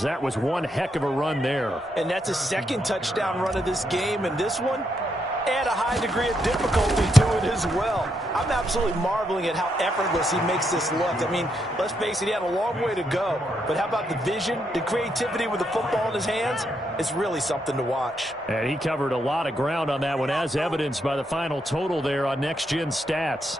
That was one heck of a run there. And that's his second touchdown run of this game, and this one add a high degree of difficulty to it as well. I'm absolutely marveling at how effortless he makes this look. I mean, let's face it, he had a long way to go. But how about the vision, the creativity with the football in his hands? It's really something to watch. And he covered a lot of ground on that one, as evidenced by the final total there on Next Gen Stats.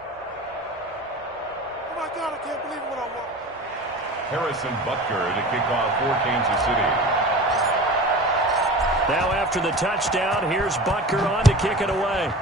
Oh, my God, I can't believe what I want. Harrison Butker to kick off for Kansas City. Now after the touchdown, here's Butker on to kick it away.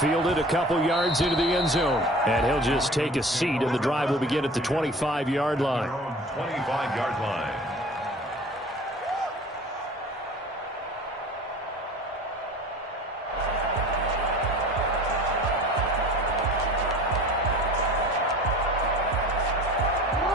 Fielded a couple yards into the end zone. And he'll just take a seat, and the drive will begin at the 25-yard line. 25-yard line.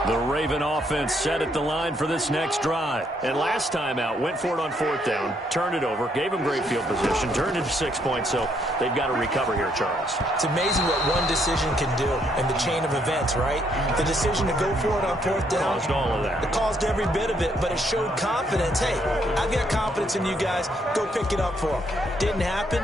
The Raven offense set at the line for this next drive. And last time out, went for it on fourth down, turned it over, gave them great field position, turned it to 6 points, so they've got to recover here, Charles. It's amazing what one decision can do in the chain of events, right? The decision to go for it on fourth down. Caused all of that. It caused every bit of it, but it showed confidence. Hey, I've got confidence in you guys. Go pick it up for them. Didn't happen.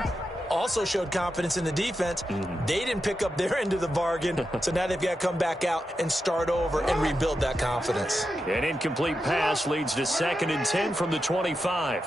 Also showed confidence in the defense. They didn't pick up their end of the bargain, so now they've got to come back out and start over and rebuild that confidence. An incomplete pass leads to 2nd and 10 from the 25.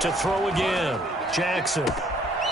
To throw again, Jackson.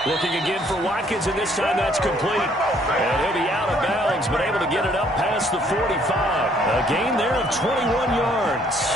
Looking again for Watkins, and this time that's complete. And he'll be out of bounds, but able to get it up past the 45. A gain there of 21 yards.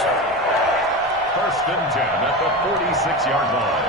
1st and 10 at the 46-yard line.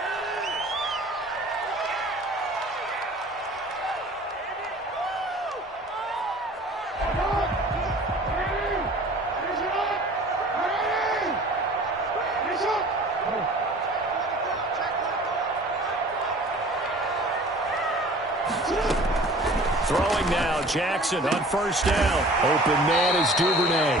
Throwing now, Jackson on 1st down. Open man is Duvernay.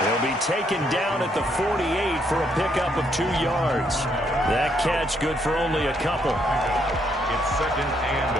He'll be taken down at the 48 for a pickup of 2 yards. That catch good for only a couple. It's 2nd and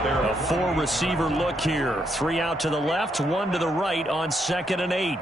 8. A 4-receiver look here. 3 out to the left, 1 to the right on 2nd and 8.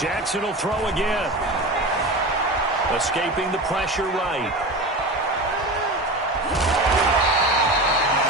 Jackson will throw again. Escaping the pressure right.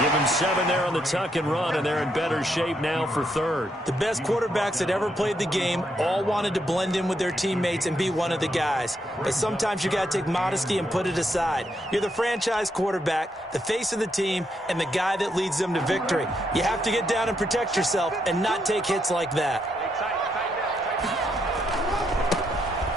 Give him 7 there on the tuck and run, and they're in better shape now for 3rd. The best quarterbacks that ever played the game all wanted to blend in with their teammates and be one of the guys. But sometimes you got to take modesty and put it aside. You're the franchise quarterback, the face of the team, and the guy that leads them to victory. You have to get down and protect yourself and not take hits like that.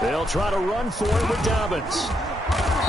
They'll try to run for it with Dobbins.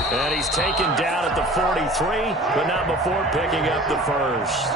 And he's taken down at the 43, but not before picking up the 1st.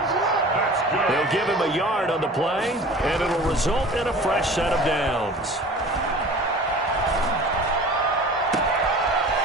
They'll give him a yard on the play, and it'll result in a fresh set of downs.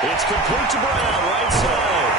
It's complete to Brown, right side.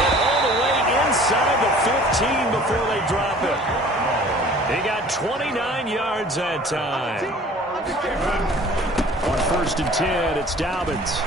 And all the way inside the 15 before they drop it. He got 29 yards that time. On 1st and 10, it's Dobbins.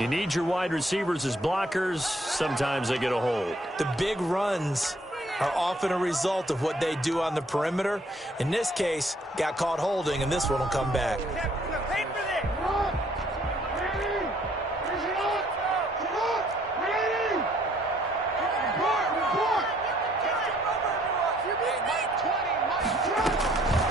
You need your wide receivers as blockers. Sometimes they get a hold. The big runs are often a result of what they do on the perimeter. In this case, got caught holding, and this one will come back.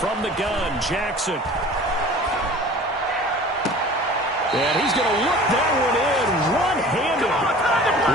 From the gun, Jackson. And he's going to look that one in one-handed.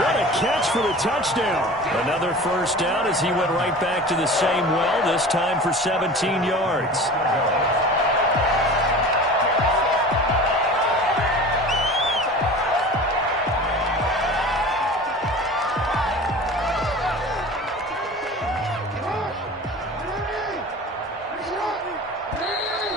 What a catch for the touchdown. Another 1st down as he went right back to the same well, this time for 17 yards.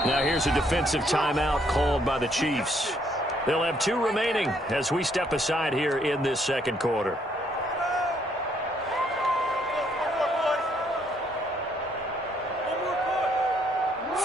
Now here's a defensive timeout called by the Chiefs. They'll have 2 remaining as we step aside here in this 2nd quarter.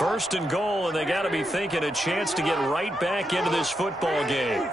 First and goal, and they got to be thinking a chance to get right back into this football game.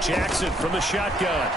Jackson from the shotgun.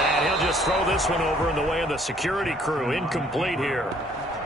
And he'll just throw this one over in the way of the security crew. Incomplete here.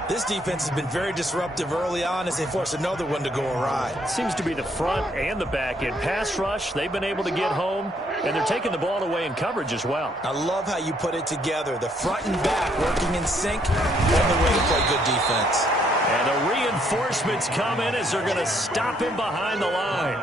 This defense has been very disruptive early on as they force another one to go awry. Seems to be the front and the back end. Pass rush, they've been able to get home, and they're taking the ball away in coverage as well. I love how you put it together. The front and back working in sync, and the way to play good defense. And the reinforcements come in as they're going to stop him behind the line.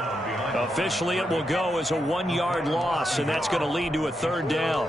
Officially, it will go as a 1-yard loss, and that's going to lead to a third down.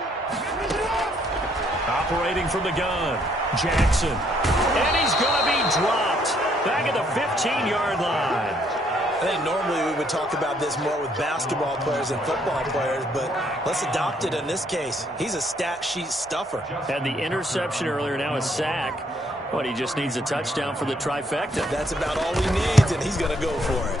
Operating from the gun, Jackson. And he's going to be dropped back at the 15-yard line. I think normally we would talk about this more with basketball players and football players, but let's adopt it in this case. He's a stat sheet stuffer. Had the interception earlier, now a sack. But he just needs a touchdown for the trifecta. That's about all he needs, and he's going to go for it.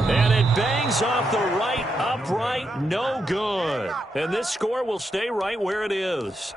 And it bangs off the right upright, no good. And this score will stay right where it is.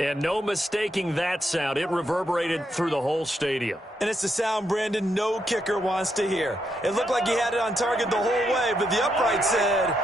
And no mistaking that sound. It reverberated through the whole stadium. And it's the sound, Brandon, no kicker wants to hear. It looked like he had it on target the whole way, but the upright said,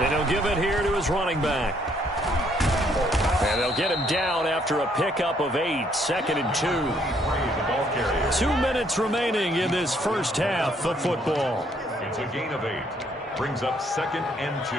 And he'll give it here to his running back. And they'll get him down after a pickup of 8, 2nd and 2. 2 minutes remaining in this first half of football. It's a gain of 8. Brings up 2nd and 2.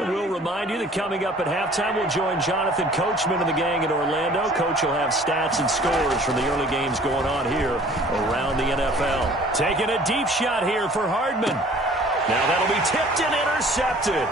And we'll remind you that coming up at halftime, we'll join Jonathan Coachman and the gang in Orlando. Coach will have stats and scores from the early games going on here around the NFL. Taking a deep shot here for Hardman. Now that'll be tipped and intercepted.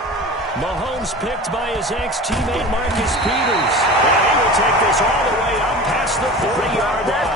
Mahomes picked by his ex-teammate Marcus Peters. And he will take this all the way up past the 40-yard line.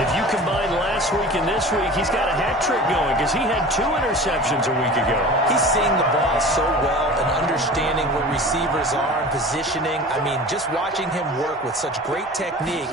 If you combine last week and this week, he's got a hat trick going because he had 2 interceptions a week ago. He's seeing the ball so well and understanding where receivers are and positioning. I mean, just watching him work with such great technique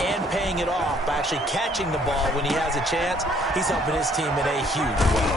and paying it off by actually catching the ball when he has a chance, he's helping his team in a huge way.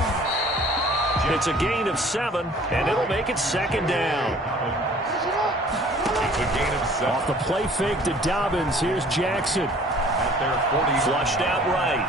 It's a gain of 7, and it'll make it 2nd down. It's a gain of 7. Off the play fake to Dobbins. Here's Jackson. At their 40. Flushed out right.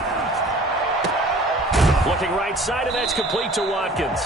Looking right side, and that's complete to Watkins.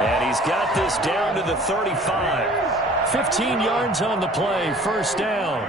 And he's got this down to the 35. 15 yards on the play. First down.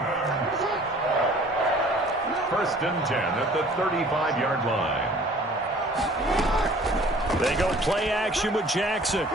1st and 10 at the 35-yard line. They go play action with Jackson.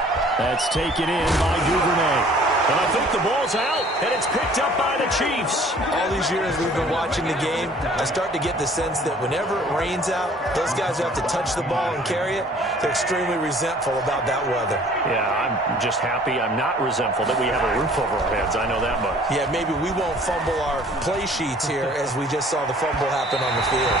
That's taken in by Duvernay. And I think the ball's out, and it's picked up by the Chiefs. All these years we've been watching the game, I start to get the sense that whenever it rains out, those guys who have to touch the ball and carry it, they're extremely resentful about that weather. Yeah, I'm just happy I'm not resentful that we have a roof over our heads. I know that much. Yeah, maybe we won't fumble our play sheets here as we just saw the fumble happen on the field.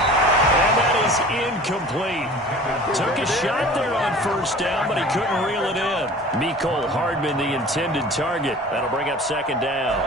And that is incomplete. Took a shot there on first down, but he couldn't reel it in. Mecole Hardman, the intended target. That'll bring up 2nd down.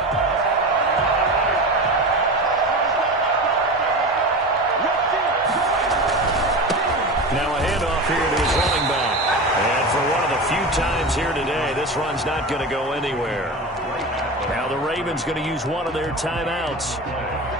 Now a handoff here to his running back. And for one of the few times here today, this run's not going to go anywhere. Now the Ravens going to use one of their timeouts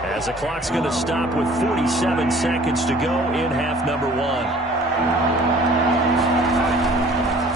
as the clock's going to stop with 47 seconds to go in half number 1.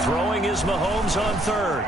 Throwing is Mahomes on 3rd.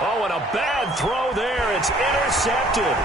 Oh, and a bad throw there. It's intercepted.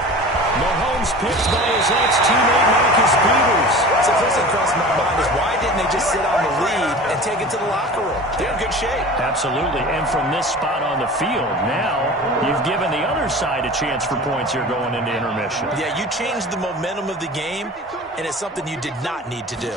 Mahomes picked by his ex-teammate Marcus Peters. So the first thing crossing my mind is why didn't they just sit on the lead and take it to the locker room? They're in good shape. Absolutely. And from this spot on the field, now you've given the other side a chance for points here going into intermission. Yeah, you changed the momentum of the game, and it's something you did not need to do.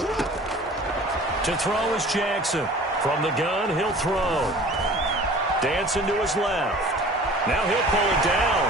To throw is Jackson. From the gun, he'll throw. Dancing to his left. Now he'll pull it down.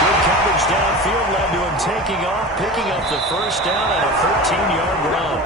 Good coverage downfield led to him taking off, picking up the first down on a 13-yard run.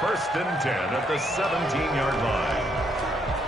First and 10 at the 17-yard line.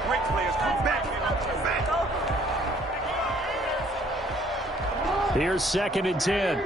Great players, come back. Here's 2nd and 10.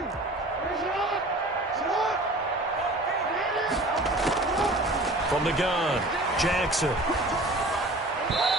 From the gun, Jackson.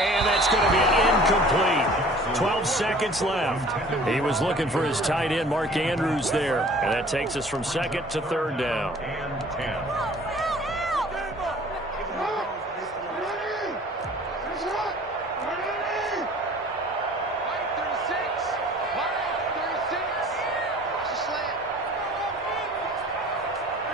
And that's going to be incomplete. 12 seconds left. He was looking for his tight end, Mark Andrews, there. And that takes us from 2nd to 3rd down. And 10.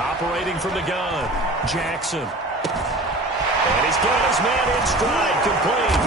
Operating from the gun, Jackson. And he's got his man in stride, complete.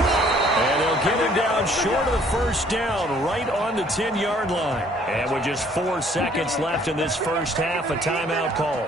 And they'll get him down short of the first down, right on the 10-yard line. And with just 4 seconds left in this first half, a timeout call.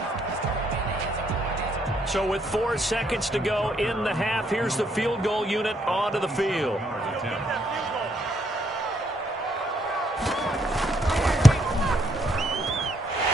So with 4 seconds to go in the half, here's the field goal unit onto the field.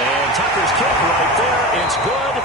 And Tucker's kick right there. It's good.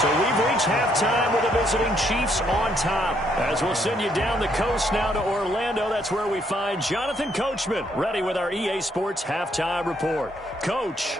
So we've reached halftime with the visiting Chiefs on top. As we'll send you down the coast now to Orlando, that's where we find Jonathan Coachman, ready with our EA Sports Halftime Report. Coach.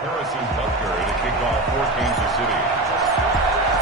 Harrison Butker to kick off for Kansas City.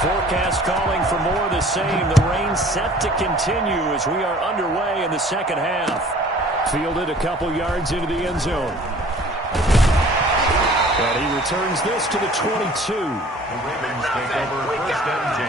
Forecast calling for more of the same. The rain set to continue as we are underway in the second half. Fielded a couple yards into the end zone. And he returns this to the 22. The Ravens take over 1st and 10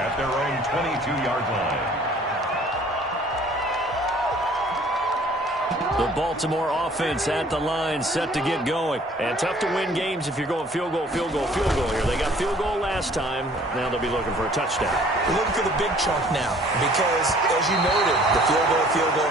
at their own 22-yard line. The Baltimore offense at the line, set to get going. And tough to win games if you're going field goal, field goal, field goal here. They got field goal last time. Now they'll be looking for a touchdown. We're looking for the big chunk now because, as you noted, the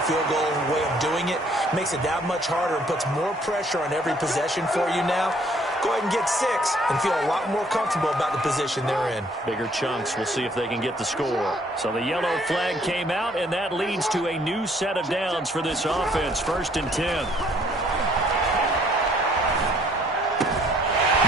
field goal way of doing it makes it that much harder and puts more pressure on every possession for you now. Go ahead and get 6 and feel a lot more comfortable about the position they're in. Bigger chunks. We'll see if they can get the score. So the yellow flag came out, and that leads to a new set of downs for this offense. 1st and 10.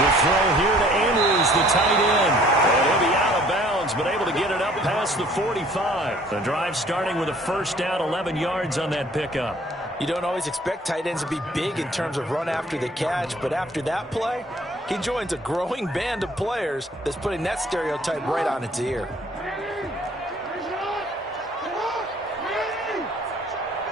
The throw here to Andrews, the tight end. And he'll be out of bounds, but able to get it up past the 45. The drive starting with a first down, 11 yards on that pickup. You don't always expect tight ends to be big in terms of run after the catch, but after that play, he joins a growing band of players that's putting that stereotype right on its ear.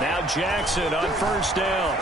Now Jackson on first down.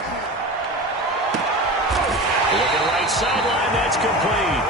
Looking right sideline, that's complete.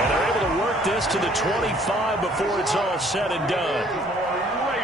And they're able to work this to the 25 before it's all said and done.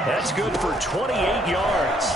That's good for 28 yards.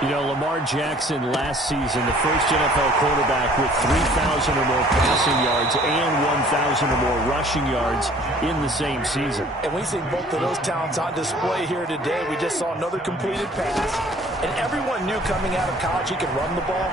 You know, Lamar Jackson last season, the first NFL quarterback with 3,000 or more passing yards and 1,000 or more rushing yards in the same season. And we see both of those talents on display here today. We just saw another completed pass. And everyone knew coming out of college he could run the ball.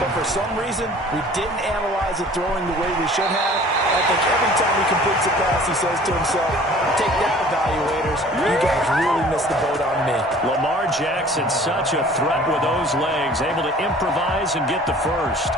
But for some reason, we didn't analyze it throwing the way we should have. I think every time he completes a pass, he says to himself, take that, evaluators. You guys really missed the boat on me. Lamar Jackson, such a threat with those legs, able to improvise and get the first.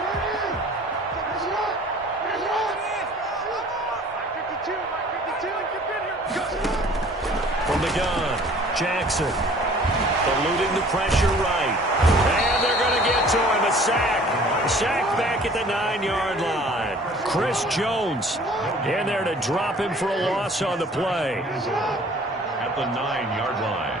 From the gun, Jackson eluding the pressure right. And they're going to get to him, a sack. A sack back at the 9-yard line. Chris Jones in there to drop him for a loss on the play. At the 9-yard line.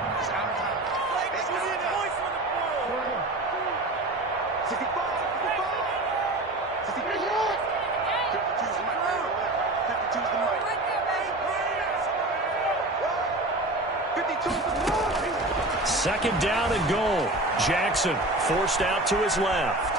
Second down and goal. Jackson forced out to his left.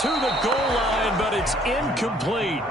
To the goal line, but it's incomplete.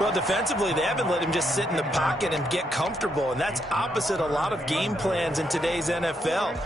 Well, defensively, they haven't let him just sit in the pocket and get comfortable, and that's opposite a lot of game plans in today's NFL.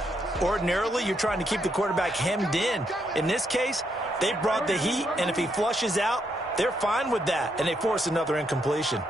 Ordinarily, you're trying to keep the quarterback hemmed in. In this case, they brought the heat, and if he flushes out, they're fine with that, and they force another incompletion.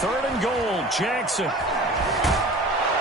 3rd and goal, Jackson.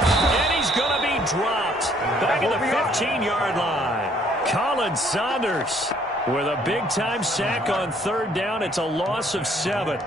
And he's going to be dropped back at the 15-yard line. Colin Saunders with a big-time sack on 3rd down. It's a loss of 7.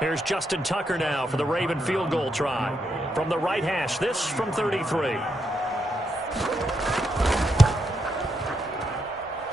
Here's Justin Tucker now for the Raven field goal try. From the right hash, this from 33.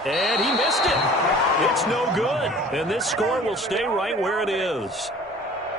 And he missed it. It's no good. And this score will stay right where it is.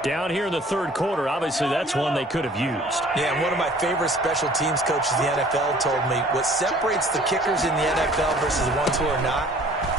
Down here in the 3rd quarter, obviously that's one they could have used. Yeah, and one of my favorite special teams coaches in the NFL told me what separates the kickers in the NFL versus the ones who are not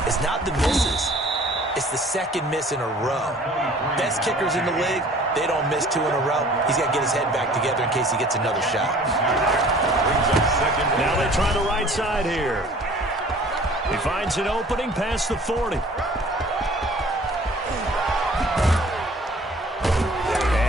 is not the misses. It's the second miss in a row. Best kickers in the league, they don't miss 2 in a row. He's got to get his head back together in case he gets another shot. Now they try the right side here. He finds an opening past the 40.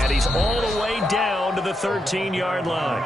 And he's all the way down to the 13-yard line.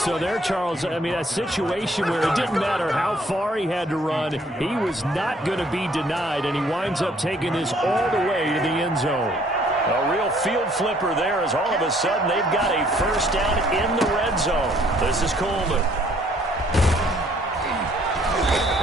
So there, Charles, I mean, a situation where it didn't matter how far he had to run, he was not going to be denied, and he winds up taking this all the way to the end zone. A real field flipper there as all of a sudden they've got a first down in the red zone. This is Coleman.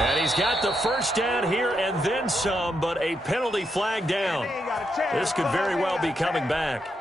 And he's got the first down here and then some, but a penalty flag down. This could very well be coming back.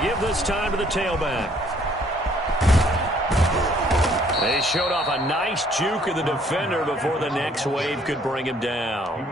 Give this time to the tailback. They showed off a nice juke of the defender before the next wave could bring him down.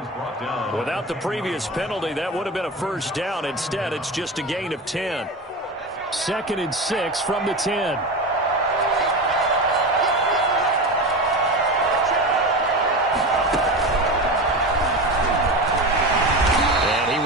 Without the previous penalty, that would have been a first down. Instead, it's just a gain of 10. 2nd and 6 from the 10.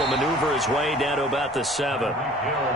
Maneuver his way down to about the 7.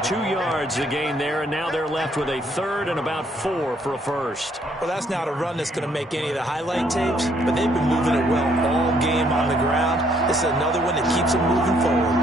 2 yards the gain there, and now they're left with a 3rd and about 4 for a first. Well, that's not a run that's going to make any of the highlight tapes, but they've been moving it well all game on the ground. This is another one that keeps them moving forward.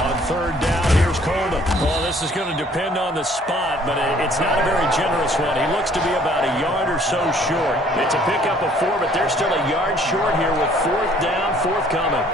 On 3rd down, here's Coleman. Well, this is going to depend on the spot, but it's not a very generous one. He looks to be about a yard or so short. It's a pickup of 4, but they're still a yard short here with 4th down, forthcoming.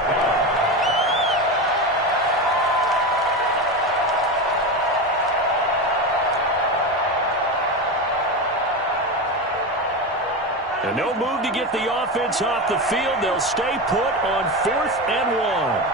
And no move to get the offense off the field. They'll stay put on 4th and 1.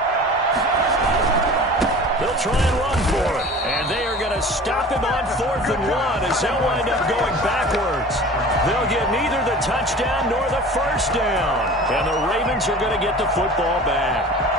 They'll try and run for it. And they are going to stop him on 4th and 1 as they'll wind up going backwards. They'll get neither the touchdown nor the first down. And the Ravens are going to get the football back.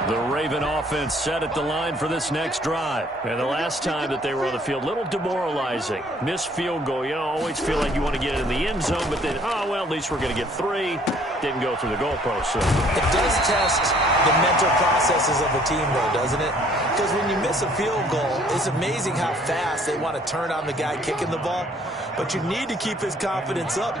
The Raven offense set at the line for this next drive. And the last time that they were on the field, a little demoralizing. Missed field goal. You always feel like you want to get it in the end zone, but then, oh, well, at least we're going to get 3. Didn't go through the goalpost. So. It does test the mental processes of the team, though, doesn't it? Because when you miss a field goal, it's amazing how fast they want to turn on the guy kicking the ball. But you need to keep his confidence up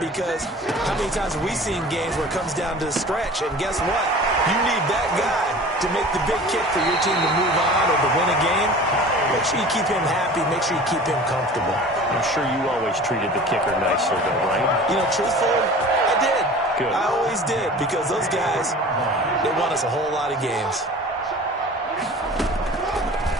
because how many times have we seen games where it comes down to the stretch? And guess what? You need that guy to make the big kick for your team to move on or to win a game. Make sure you keep him happy. Make sure you keep him comfortable. I'm sure you always treated the kicker nicely, though, right? You know, truthfully, I did. Good. I always did because those guys, they won us a whole lot of games.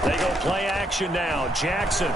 They go play action now. Jackson.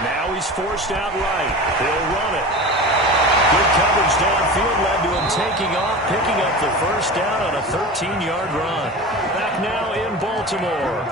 Now he's forced out right. He'll run it. Good coverage downfield led to him taking off, picking up the first down on a 13-yard run. Back now in Baltimore.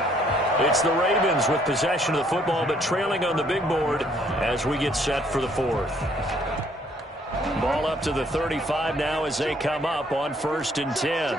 It's the Ravens with possession of the football, but trailing on the big board as we get set for the 4th. Ball up to the 35 now as they come up on 1st and 10.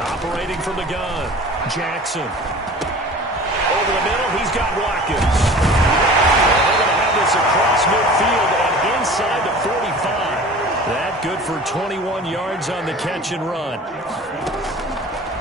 Operating from the gun, Jackson. Over the middle, he's got Watkins. They're going to have this across midfield and inside the 45. That good for 21 yards on the catch and run.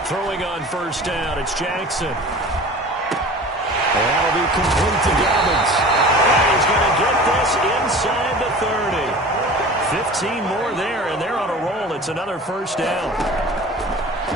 Throwing on 1st down, it's Jackson. That'll be complete to Dobbins. And he's going to get this inside the 30. 15 more there, and they're on a roll. It's another 1st down.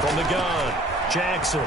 From the gun, Jackson.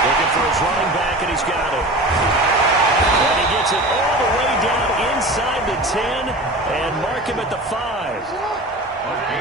Looking for his running back, and he's got it. And he gets it all the way down inside the 10 and mark him at the 5.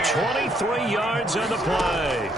23 yards on the play.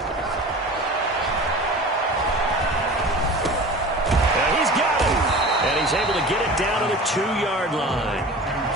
And he's got it. And he's able to get it down to the 2-yard line.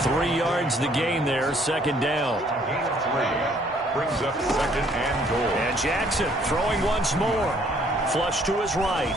3 yards the gain there, 2nd down. Brings up 2nd and goal. And Jackson throwing once more. Flush to his right.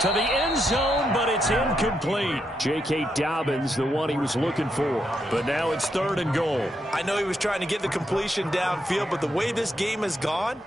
To the end zone, but it's incomplete. J.K. Dobbins, the one he was looking for. But now it's 3rd and goal. I know he was trying to get the completion downfield, but the way this game has gone,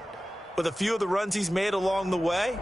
with a few of the runs he's made along the way,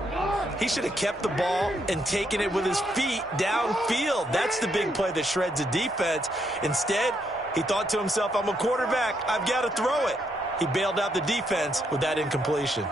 he should have kept the ball and taken it with his feet downfield. That's the big play that shreds a defense. Instead, he thought to himself, I'm a quarterback. I've got to throw it. He bailed out the defense with that incompletion.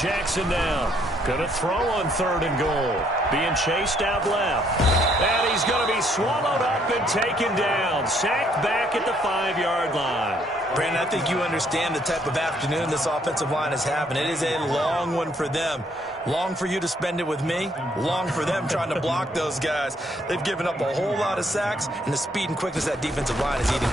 Jackson now. Going to throw on 3rd and goal. Being chased out left. And he's going to be swallowed up and taken down. Sacked back at the 5-yard line. Brandon, I think you understand the type of afternoon this offensive line is having. It is a long one for them. Long for you to spend it with me. Long for them trying to block those guys. They've given up a whole lot of sacks, and the speed and quickness of that defensive line is eating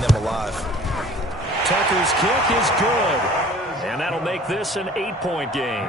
them alive. Tucker's kick is good. And that'll make this an 8-point game.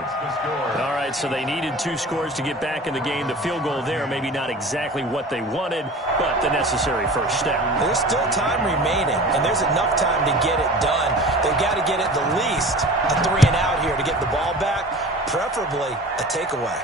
All right, so they needed 2 scores to get back in the game. The field goal there, maybe not exactly what they wanted, but the necessary first step. There's still time remaining, and there's enough time to get it done. They've got to get at the least a 3-and-out here to get the ball back, preferably a takeaway.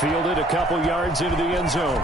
Fielded a couple yards into the end zone.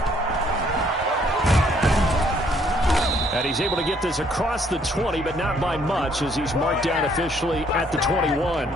And he's able to get this across the 20, but not by much, as he's marked down officially at the 21.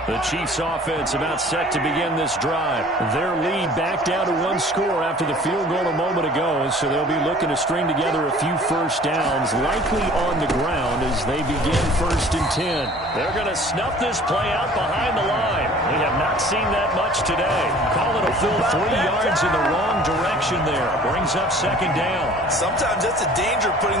The Chiefs offense about set to begin this drive. Their lead back down to 1 score after the field goal a moment ago, so they'll be looking to string together a few first downs, likely on the ground as they begin 1st and 10. They're going to snuff this play out behind the line. We have not seen that much today. Call it a full 3 yards in the wrong direction there. Brings up 2nd down. Sometimes that's the danger of putting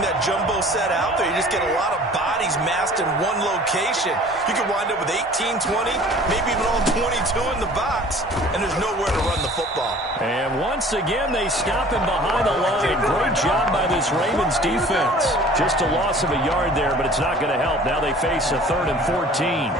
that jumbo set out there. You just get a lot of bodies massed in one location. You could wind up with 18, 20, maybe even all 22 in the box, and there's nowhere to run the football. And once again, they stop him behind the line. Great job by this Ravens defense. Just a loss of a yard there, but it's not going to help. Now they face a 3rd and 14.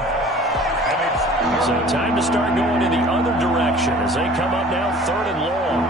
So time to start going in the other direction as they come up now 3rd and long.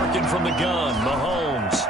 Working from the gun, Mahomes.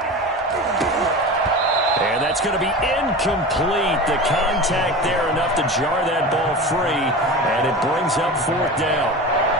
And that's going to be incomplete. The contact there enough to jar that ball free, and it brings up 4th down.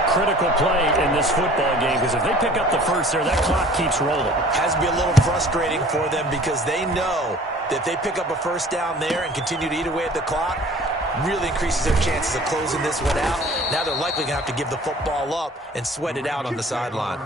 Critical play in this football game, because if they pick up the first there, that clock keeps rolling. Has to be a little frustrating for them because they know that if they pick up a first down there and continue to eat away at the clock, really increases their chances of closing this one out. Now they're likely going to have to give the football up and sweat it out on the sideline.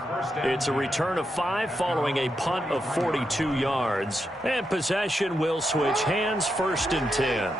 It's a return of 5 following a punt of 42 yards. And possession will switch hands, 1st and 10.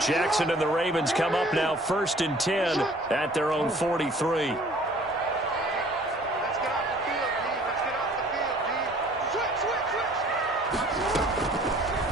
Jackson and the Ravens come up now 1st and 10 at their own 43.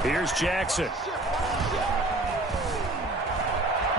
Here's Jackson.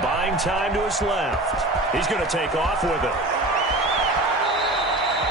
Buying time to his left. He's going to take off with it.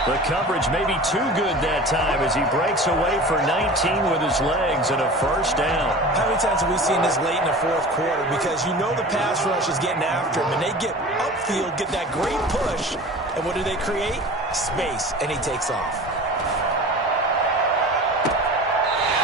The coverage may be too good that time as he breaks away for 19 with his legs and a first down. How many times have we seen this late in the 4th quarter? Because you know the pass rush is getting after him, and they get upfield, get that great push, and what do they create? space, and he takes off.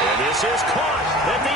And this is caught at the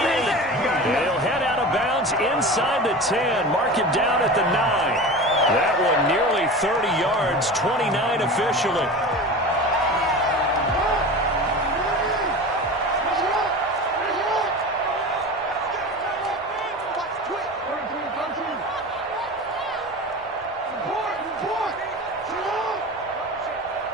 8. He'll head out of bounds inside the 10. Mark him down at the 9. That one nearly 30 yards, 29 officially.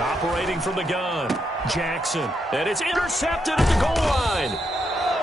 Operating from the gun, Jackson. And it's intercepted at the goal line.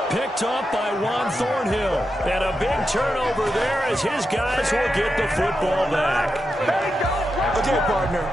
Picked up by Juan Thornhill. And a big turnover there as his guys will get the football back. Okay, partner,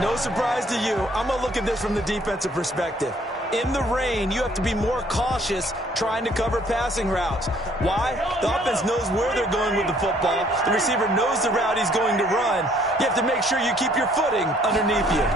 no surprise to you. I'm going to look at this from the defensive perspective. In the rain, you have to be more cautious trying to cover passing routes. Why? The offense knows where they're going with the football. The receiver knows the route he's going to run. You have to make sure you keep your footing underneath you.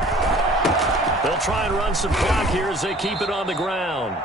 They'll try and run some clock here as they keep it on the ground.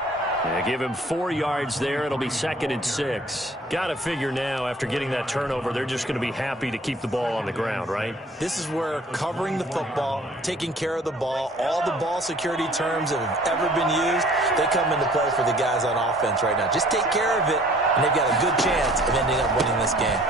Give him 4 yards there. It'll be 2nd and 6. Got to figure now, after getting that turnover, they're just going to be happy to keep the ball on the ground, right? This is where covering the football, taking care of the ball, all the ball security terms that have ever been used, they come into play for the guys on offense right now. Just take care of it, and they've got a good chance of ending up winning this game.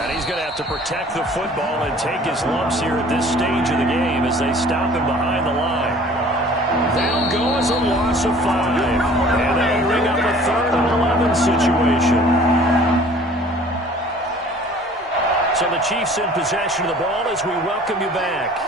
And he's going to have to protect the football and take his lumps here at this stage of the game as they stop him behind the line. They'll go as a loss of 5. And that'll bring up a 3rd and 11 situation. So the Chiefs in possession of the ball as we welcome you back.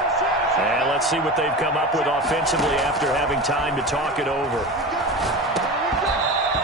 And let's see what they've come up with offensively after having time to talk it over.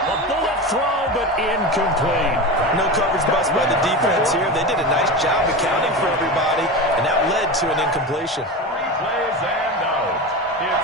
A bullet throw, but incomplete. No coverage bust by the defense here. They did a nice job accounting for everybody, and that led to an incompletion.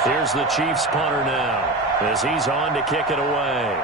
Here's the Chiefs punter now as he's on to kick it away.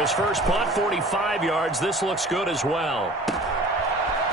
His first punt, 45 yards. This looks good as well.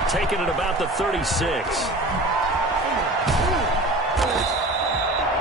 Taking it about the 36.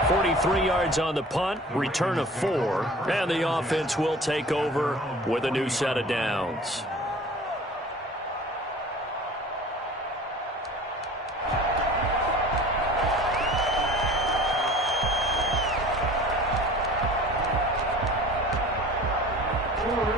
43 yards on the punt, return of 4, and the offense will take over with a new set of downs.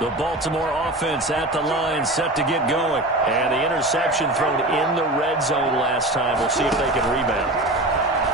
The Baltimore offense at the line, set to get going. And the interception thrown in the red zone last time. We'll see if they can rebound.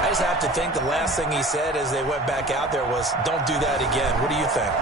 I just have to think the last thing he said as they went back out there was, don't do that again. What do you think?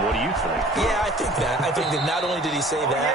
What do you think? Yeah, I think that. I think that not only did he say that,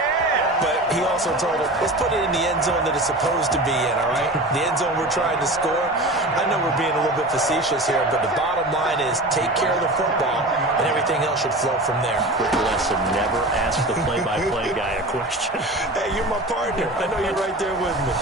but he also told him, let's put it in the end zone that it's supposed to be in, all right? The end zone we're trying to score. I know we're being a little bit facetious here, but the bottom line is take care of the football, and everything else should flow from there. Quick lesson, never ask the play-by-play guy a question. Hey, you're my partner. I know you're right there with me.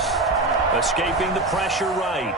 Escaping the pressure right.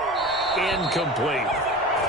Incomplete.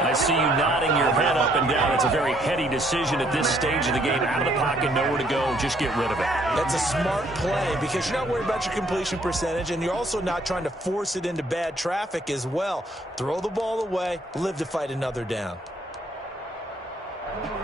I see you nodding your head up and down. It's a very heady decision at this stage of the game. Out of the pocket, nowhere to go. Just get rid of it. That's a smart play because you're not worried about your completion percentage, and you're also not trying to force it into bad traffic as well. Throw the ball away, live to fight another down.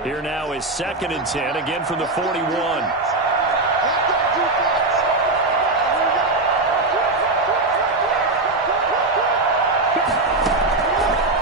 Here now is 2nd and 10, again from the 41.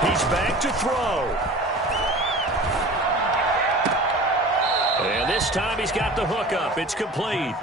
He's back to throw. And this time he's got the hook up. It's complete.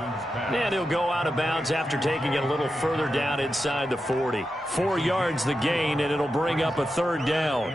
And he'll go out of bounds after taking it a little further down inside the 40. 4 yards the gain, and it'll bring up a 3rd down.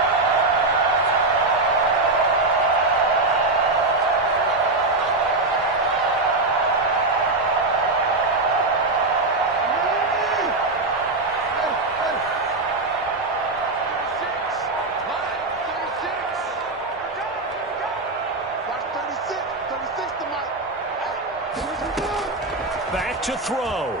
back to throw.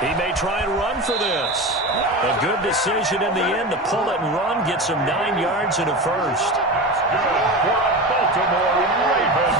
He may try and run for this. A good decision in the end to pull it and run, gets him 9 yards and a first. That's good for a Baltimore Raven.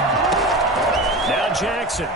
Now Jackson.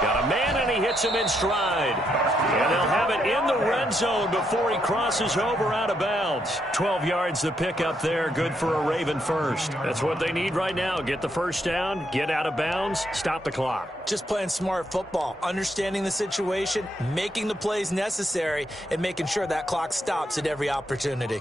Got a man, and he hits him in stride. And they'll have it in the red zone before he crosses over out of bounds. 12 yards to pick up there. Good for a Raven first. That's what they need right now. Get the first down, get out of bounds, stop the clock. Just playing smart football, understanding the situation, making the plays necessary, and making sure that clock stops at every opportunity.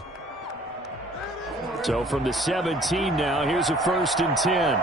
So from the 17 now, here's a 1st and 10.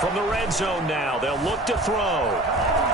From the red zone now, they'll look to throw.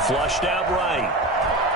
Flushed out right.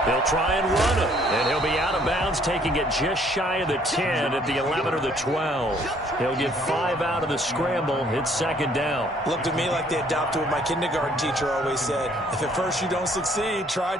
They'll try and run it, and he'll be out of bounds, taking it just shy of the 10 at the 11 or the 12. He'll get 5 out of the scramble. It's 2nd down. Looked to me like they adopted what my kindergarten teacher always said. If at first you don't succeed, try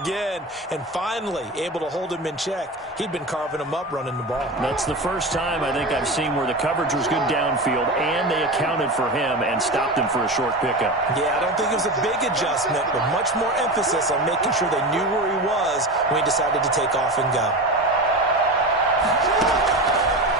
again. And finally, able to hold him in check. He'd been carving him up running the ball. That's the first time I think I've seen where the coverage was good downfield, and they accounted for him and stopped him for a short pickup. Yeah, I don't think it was a big adjustment, but much more emphasis on making sure they knew where he was when he decided to take off and go.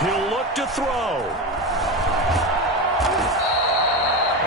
He'll look to throw.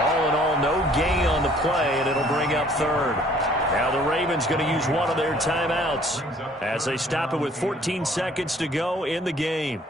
All in all, no gain on the play, and it'll bring up 3rd. Now the Ravens going to use one of their timeouts as they stop it with 14 seconds to go in the game.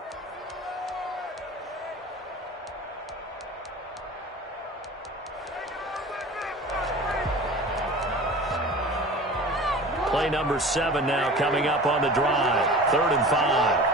Play number 7 now coming up on the drive. 3rd and 5.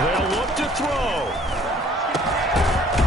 They'll look to throw.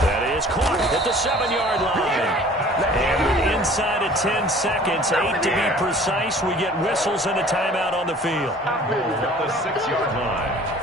That is caught at the 7-yard line. And with inside of 10 seconds, 8 to be precise, we get whistles and a timeout on the field. At the 6-yard line.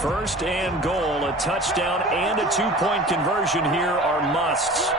First and goal, a touchdown and a 2-point conversion here are musts.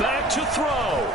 Back to throw.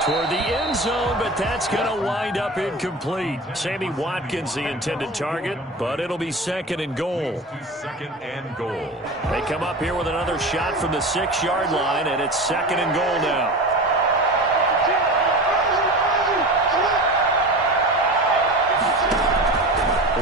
Toward the end zone, but that's going to wind up incomplete. Sammy Watkins, the intended target, but it'll be 2nd and goal. 2nd and goal. They come up here with another shot from the 6-yard line, and it's 2nd and goal now.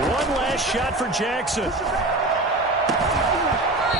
One last shot for Jackson.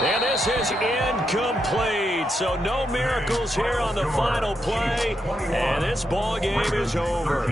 And this is incomplete. So no miracles here on the final play. And this ball game is over.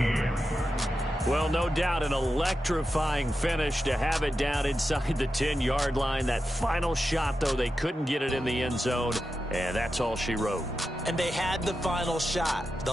Well, no doubt an electrifying finish to have it down inside the 10-yard line. That final shot, though, they couldn't get it in the end zone. And that's all she wrote. And they had the final shot.